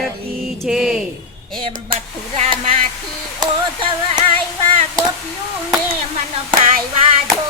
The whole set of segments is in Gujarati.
લાલ કી જય. એમ મથુરામાંથી ઓધવ આવ્યા ગોપીઓને મન ભાવ્યા જો.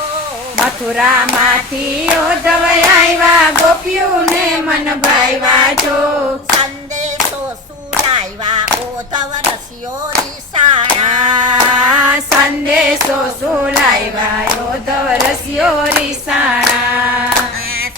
મથુરામાંથી ઓધવ આવ્યા ગોપીઓને મન ભાવ્યા જો. સંદેશો શું લાવ્યા ઓધવ રસિયો રીસાણા. સંદેશો શું લાવ્યા ઓધવ રસિયો રીસાણા.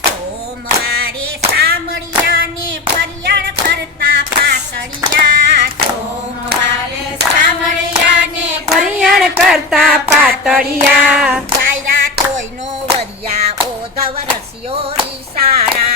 સોમવારે સામળિયાને પર્યાણ કરતા પાતળિયા. સોમવારે સામળિયાને પર્યાણ કરતા પાતળિયા. ગાયરા કોઈનો વરિયા ઓધવ રસિયો રીસાણા.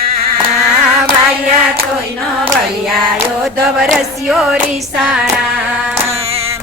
વાળિયા તોયનો વળિયા ઓધવ રસિયો રીસાણા.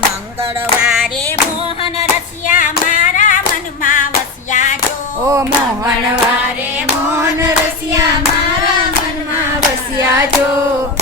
મંગળવારે મોહન રસિયા મારા મનમાં વસ્યા જો. ઓ મોહનવારે મોહન રસિયા મારા મનમાં વસ્યા જો.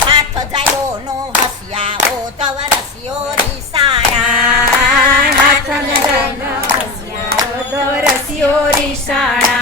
હાથ જાયો નો હસ્યા ઓધવ રસિયો રીસાણા. હાથ લગાડો હસ્યા ઓધવ રસિયો રીસાણા.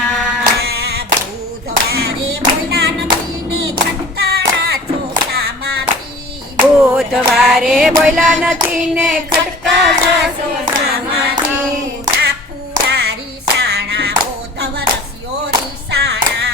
બુધવારે બોલા નદીને ખટકારા ચોસામાંથી. બુધવારે બોલ્યા નથી ને ખટકારા ચોસામાંથી. આફુરારી સાણા ઓધવ રસિયો રીસાણા.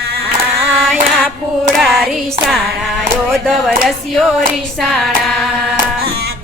આયા પૂરા રીસાણા ઓધવ રસિયો રીસાણા.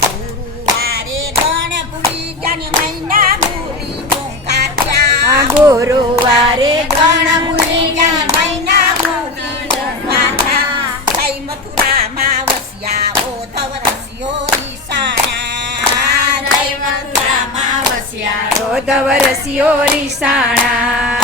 ગુરુવારે ગણ ભૂલી જાને મહિના ભૂલી ટોંકાત્યા. ગુરુવારે ગણ ભૂલી જાને મહિના ભૂલી ટોંકાત્યા. કઈ મથુરામાં વસ્યા ઓધવ રસિયો રીસાણા. જય મથુરામાં વસ્યા ઓધવ રસિયો રીસાણા.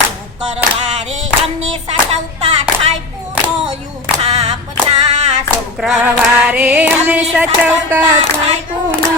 શુક્રવારે અમને સાચવતા થાય પૂનો યુથાપતા. શુક્રવારે અમે સચવતા થાય પુનઃ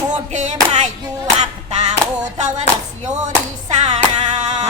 મોઢે માયું આપતા ઓધવ રસિયો રીસાણા.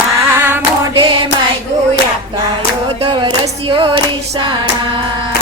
મોઢે માગ્યું આપતા ઓધવ રસિયો રીસાણા.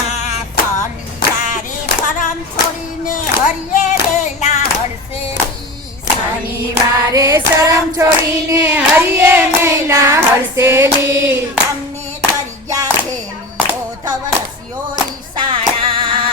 શનિવારે પરમ છોડીને હરિયે વેલા હડસેલી. શનિવારે શરમ છોડીને હરિયે મહિલા હરસેલી. અમને કર્યા ખેલી ઓધવ રસિયો રીસાણા.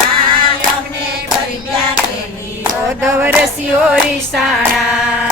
અમને કર્યા ખેલી ઓધવ રસિયો રીસાણા.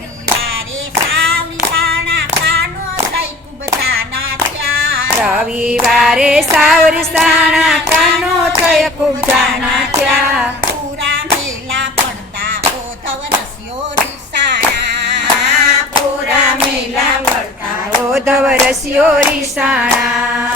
રવિવારે સાવરીસાણા કાનો થઈ કુબજાના થયા. રવિવારે સાવરીસાણા કાનો થય ખૂબ જાણા થયા. પૂરા મેલા પડતા ઓધવ રસિયો રીસાણા. પૂરા મેલા પડતા ઓધવ રસિયો રીસાણા.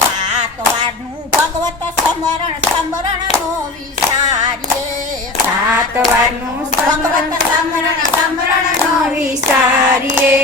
સાતવારનું ભગવત સમરણ સમરણનો વિચારીએ. સાતવારનું ભગવત સમરણ સમરણનો વિચારીએ.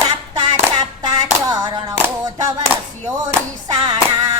ચાપતા ચાપતા ચરણ ઓધવ રસિયો રીસાણા.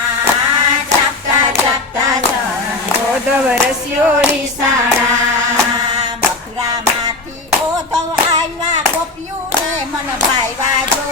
ચાપતા ચાપતા ચરણ ઓધવ રસિયો રીસાણા. મથુરામાંથી ઓધવ આવ્યા ગોપીઓને મન ભાવ્યા જો.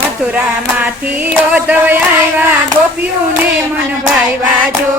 મથુરામાંથી ઓધવ આવ્યા ગોપીઓને મન ભાવ્યા જો.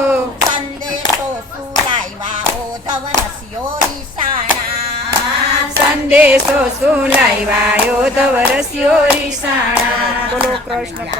સંદેશો શું લાવ્યા ઓધવ રસિયો રીસાણા. સંદેશો શું લાવ્યા ઓધવ રસિયો રીસાણા. બોલો કૃષ્ણ.